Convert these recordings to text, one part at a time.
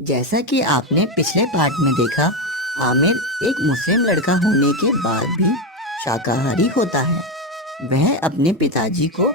जैसा कि आपने पिछले पार्ट में देखा, आमिर एक मुस्लिम लड़का होने के बाद भी शाकाहारी होता है। वह अपने पिताजी को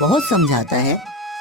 बहुत समझाता है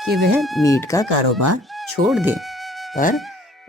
कि वह मीट का कारोबार छोड़ दे, पर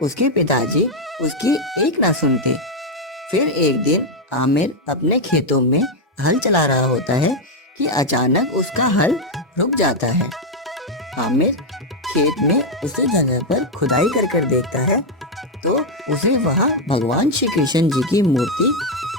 उसके पिताजी उसकी एक ना सुनते। फिर एक दिन आमिर अपने खेतों में हल चला रहा होता है कि अचानक उसका हल रुक जाता है। आमिर खेत में उसी जगह पर खुदाई कर कर देखता है तो उसे वहाँ भगवान श्री कृष्ण जी की मूर्ति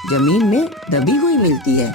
जमीन में दबी हुई मिलती है।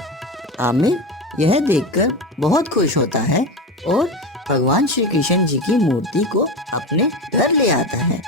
आमिर यह देखकर बहुत खुश होता है और भगवान श्री कृष्ण जी की मूर्ति को अपने घर ले आता है।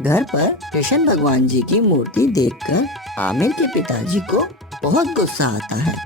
घर पर कृष्ण भगवान जी की मूर्ति देखकर आमिर के पिताजी को बहुत गुस्सा आता है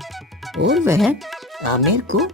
और वह आमिर को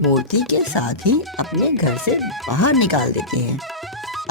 मूर्ति के साथ ही अपने घर से बाहर निकाल देते हैं।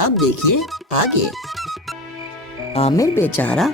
अब देखिए आगे। आमिर बेचारा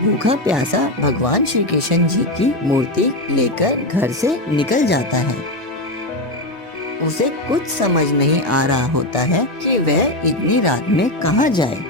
भूखा प्यासा भगवान श्री कृष्ण जी की मूर्ति लेकर घर से निकल जाता है। उसे कुछ समझ नहीं आ रहा होता है कि वह इतनी रात में कहाँ जाए।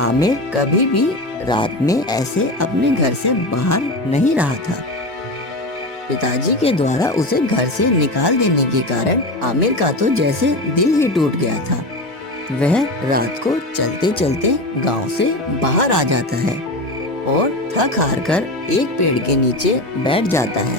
आमिर कभी भी रात में ऐसे अपने घर से बाहर नहीं रहा था। पिताजी के द्वारा उसे घर से निकाल देने के कारण आमिर का तो जैसे दिल ही टूट गया था। वह रात को चलते चलते गांव से बाहर आ जाता है और थक हार कर एक पेड़ के नीचे बैठ जाता है।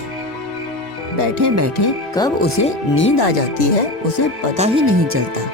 बैठे बैठे कब उसे नींद आ जाती है उसे पता ही नहीं चलता।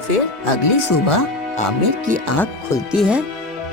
फिर अगली सुबह आमिर की आंख खुलती है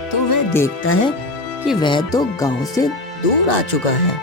तो वह देखता है कि वह तो गांव से दूर आ चुका है।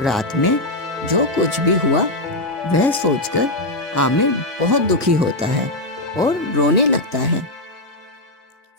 रात में जो कुछ भी हुआ वह सोचकर आमिर बहुत दुखी होता है और रोने लगता है।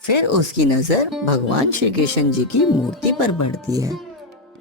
फिर उसकी नजर भगवान श्री कृष्ण जी की मूर्ति पर पड़ती है।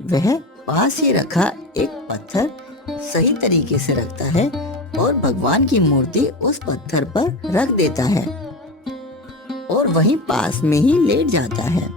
वह पास ही रखा एक पत्थर सही तरीके से रखता है और भगवान की मूर्ति उस पत्थर पर रख देता है और वहीं पास में ही लेट जाता है।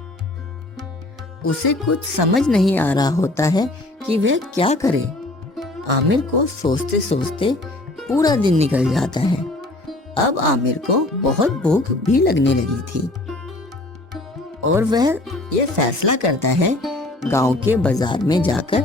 उसे कुछ समझ नहीं आ रहा होता है कि वह क्या करे। आमिर को सोचते सोचते पूरा दिन निकल जाता है। अब आमिर को बहुत भूख भी लगने लगी थी और वह ये फैसला करता है गांव के बाजार में जाकर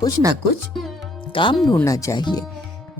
कुछ न कुछ काम ढूंढना चाहिए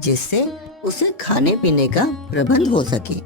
जिससे उसे खाने पीने का प्रबंध हो सके।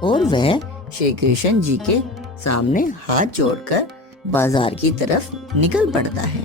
और वह श्री कृष्ण जी के सामने हाथ जोड़कर बाजार की तरफ निकल पड़ता है।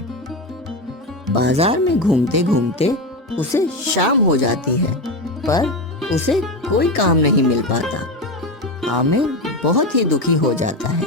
बाजार में घूमते घूमते उसे शाम हो जाती है पर उसे कोई काम नहीं मिल पाता। आमिर बहुत ही दुखी हो जाता है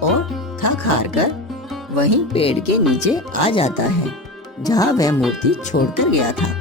और थक हार कर वहीं पेड़ के नीचे आ जाता है जहाँ वह मूर्ति छोड़कर गया था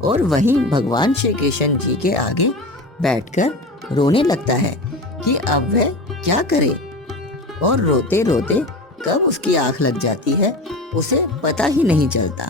और वहीं भगवान श्री कृष्ण जी के आगे बैठकर रोने लगता है कि अब वह क्या करे। और रोते रोते कब उसकी आंख लग जाती है उसे पता ही नहीं चलता।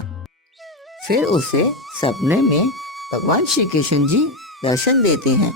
फिर उसे सपने में भगवान श्री कृष्ण जी दर्शन देते हैं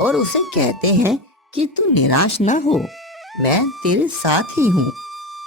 और उसे कहते हैं कि तू निराश ना हो, मैं तेरे साथ ही हूँ।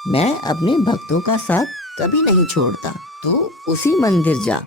मैं अपने भक्तों का साथ कभी नहीं छोड़ता। तू उसी मंदिर जा,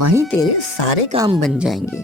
वहीं तेरे सारे काम बन जाएंगे।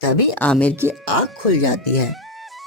तभी आमिर की आंख खुल जाती है।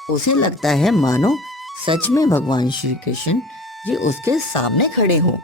उसे लगता है मानो सच में भगवान श्री कृष्ण जी उसके सामने खड़े हो।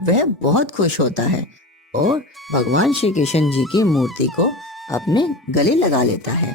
वह बहुत खुश होता है और भगवान श्री कृष्ण जी की मूर्ति को अपने गले लगा लेता है।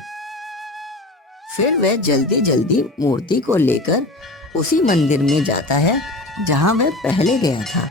फिर वह जल्दी जल्दी मूर्ति को लेकर उसी मंदिर में जाता है जहां वह पहले गया था।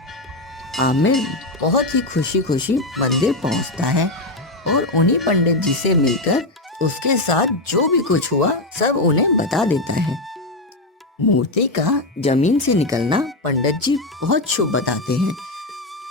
आमिर बहुत ही खुशी खुशी मंदिर पहुंचता है और उन्हीं पंडित जी से मिलकर उसके साथ जो भी कुछ हुआ सब उन्हें बता देता है। मूर्ति का जमीन से निकलना पंडित जी बहुत शुभ बताते हैं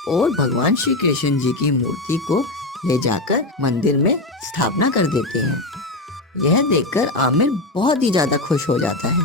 और भगवान श्री कृष्ण जी की मूर्ति को ले जाकर मंदिर में स्थापना कर देते हैं। यह देखकर आमिर बहुत ही ज्यादा खुश हो जाता है।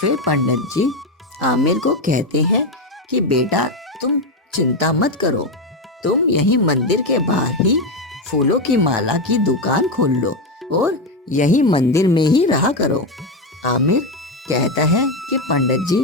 फिर पंडित जी आमिर को कहते हैं कि बेटा तुम चिंता मत करो, तुम यही मंदिर के बाहर ही फूलों की माला की दुकान खोल लो और यही मंदिर में ही रहा करो। आमिर कहता है कि पंडित जी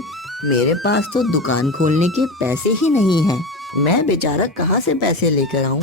मेरे पास तो दुकान खोलने के पैसे ही नहीं हैं, मैं बेचारा कहाँ से पैसे लेकर आऊं।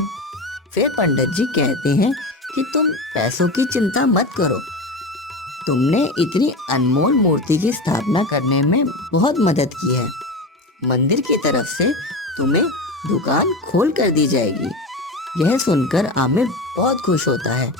फिर पंडित जी कहते हैं कि तुम पैसों की चिंता मत करो, तुमने इतनी अनमोल मूर्ति की स्थापना करने में बहुत मदद की है। मंदिर की तरफ से तुम्हें दुकान खोल कर दी जाएगी। यह सुनकर आमिर बहुत खुश होता है।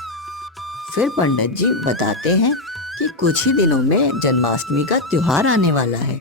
फिर पंडित जी बताते हैं कि कुछ ही दिनों में जन्माष्टमी का त्योहार आने वाला है।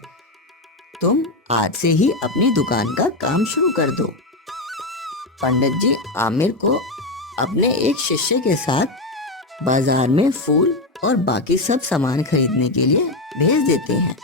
तुम आज से ही अपनी दुकान का काम शुरू कर दो। पंडित जी आमिर को अपने एक शिष्य के साथ बाजार में फूल और बाकी सब सामान खरीदने के लिए भेज देते हैं।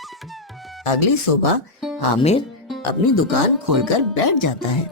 अगली सुबह आमिर अपनी दुकान खोलकर बैठ जाता है।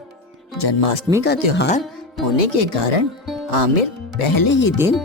जन्माष्टमी का त्योहार होने के कारण आमिर पहले ही दिन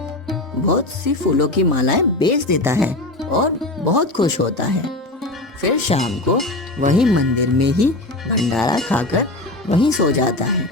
बहुत सी फूलों की मालाएं बेच देता है और बहुत खुश होता है। फिर शाम को वही मंदिर में ही भंडारा खाकर वहीं सो जाता है।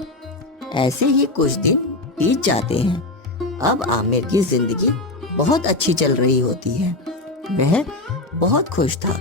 ऐसे ही कुछ दिन बीत जाते हैं। अब आमिर की जिंदगी बहुत अच्छी चल रही होती है। वह बहुत खुश था।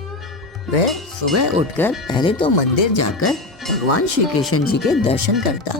वह सुबह उठकर पहले तो मंदिर जाकर भगवान श्री कृष्ण जी के दर्शन करता,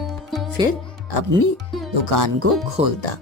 फिर अपनी दुकान को खोलता।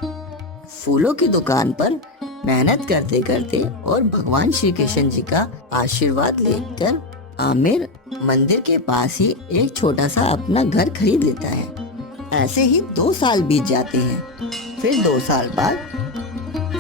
फूलों की दुकान पर मेहनत करते करते और भगवान श्री कृष्ण जी का आशीर्वाद लेकर आमिर मंदिर के पास ही एक छोटा सा अपना घर खरीद लेता है। ऐसे ही 2 साल बीत जाते हैं। फिर 2 साल बाद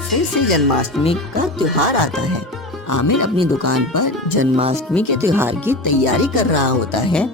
फिर से जन्माष्टमी का त्योहार आता है। आमिर अपनी दुकान पर जन्माष्टमी के त्योहार की तैयारी कर रहा होता है।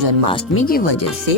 जन्माष्टमी की वजह से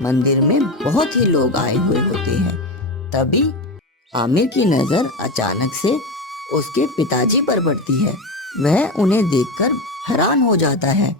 मंदिर में बहुत ही लोग आए हुए होते हैं। तभी आमिर की नजर अचानक से उसके पिताजी पर पड़ती है। वह उन्हें देखकर हैरान हो जाता है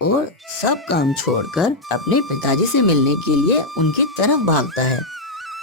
और सब काम छोड़कर अपने पिताजी से मिलने के लिए उनकी तरफ भागता है।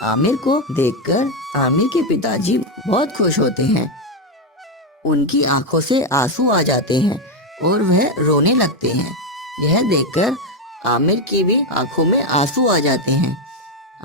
आमिर को देखकर आमिर के पिताजी बहुत खुश होते हैं। उनकी आंखों से आंसू आ जाते हैं और वह रोने लगते हैं। यह देखकर आमिर की भी आंखों में आंसू आ जाते हैं।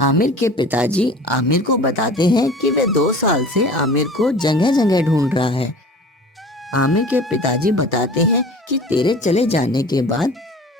आमिर के पिताजी आमिर को बताते हैं कि वे 2 साल से आमिर को जगह जगह ढूंढ रहा है। आमिर के पिताजी बताते हैं कि तेरे चले जाने के बाद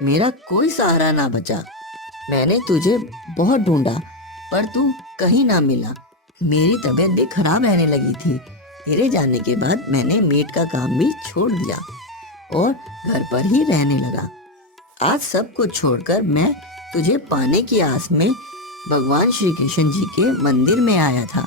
मेरा कोई सहारा ना बचा। मैंने तुझे बहुत ढूंढा पर तू कहीं ना मिला। मेरी तबीयत भी खराब रहने लगी थी। तेरे जाने के बाद मैंने मीट का काम भी छोड़ दिया और घर पर ही रहने लगा। आज सब कुछ छोड़कर मैं तुझे पाने की आस में भगवान श्री कृष्ण जी के मंदिर में आया था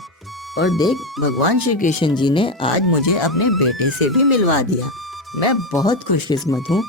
और देख भगवान श्री कृष्ण जी ने आज मुझे अपने बेटे से भी मिलवा दिया। मैं बहुत खुशकिस्मत हूँ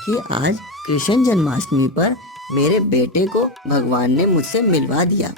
कि आज कृष्ण जन्माष्टमी पर मेरे बेटे को भगवान ने मुझसे मिलवा दिया।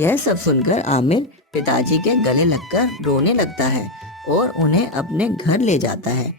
यह सब सुनकर आमिर पिताजी के गले लगकर रोने लगता है और उन्हें अपने घर ले जाता है।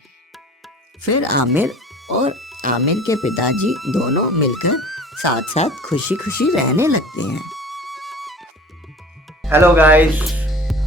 फिर आमिर और आमिर के पिताजी दोनों मिलकर साथ साथ खुशी खुशी रहने लगते हैं। हेलो गाइस,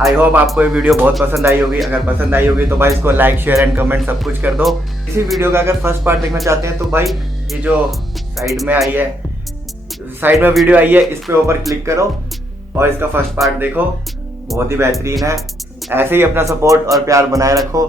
आई होप आपको ये वीडियो बहुत पसंद आई होगी। अगर पसंद आई होगी तो भाई इसको लाइक शेयर एंड कमेंट सब कुछ कर दो। इसी वीडियो का अगर फर्स्ट पार्ट देखना चाहते हैं तो भाई ये जो साइड में वीडियो आई है इस पे ऊपर क्लिक करो और इसका फर्स्ट पार्ट देखो, बहुत ही बेहतरीन है। ऐसे ही अपना सपोर्ट और प्यार बनाए रखो।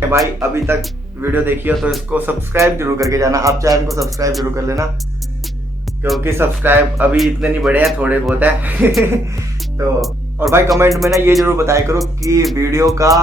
भाई अभी तक वीडियो देखी हो तो इसको सब्सक्राइब जरूर करके जाना। आप चैनल को सब्सक्राइब जरूर कर लेना क्योंकि सब्सक्राइब अभी इतने नहीं बढ़े हैं, थोड़े बहुत है। तो और भाई कमेंट में ना ये जरूर बताया करो कि वीडियो का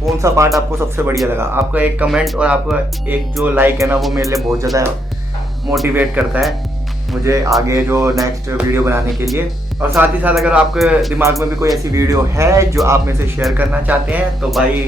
कौन सा पार्ट आपको सबसे बढ़िया लगा। आपका एक कमेंट और आपका एक जो लाइक है ना वो मेरे लिए बहुत ज़्यादा मोटिवेट करता है मुझे आगे जो नेक्स्ट वीडियो बनाने के लिए। और साथ ही साथ अगर आपके दिमाग में भी कोई ऐसी वीडियो है जो आप में से शेयर करना चाहते हैं तो भाई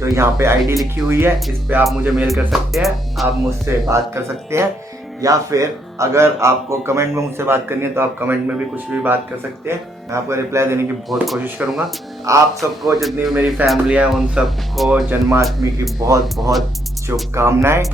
जो यहाँ पे आईडी लिखी हुई है इस पे आप मुझे मेल कर सकते हैं, आप मुझसे बात कर सकते हैं, या फिर अगर आपको कमेंट में मुझसे बात करनी है तो आप कमेंट में भी कुछ भी बात कर सकते हैं। मैं आपको रिप्लाई देने की बहुत कोशिश करूँगा। आप सबको, जितनी भी मेरी फैमिली है उन सबको जन्माष्टमी की बहुत बहुत शुभकामनाएं।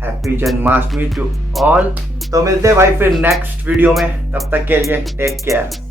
Happy Janmashtami to all. तो मिलते हैं भाई फिर नेक्स्ट वीडियो में, तब तक के लिए टेक केयर।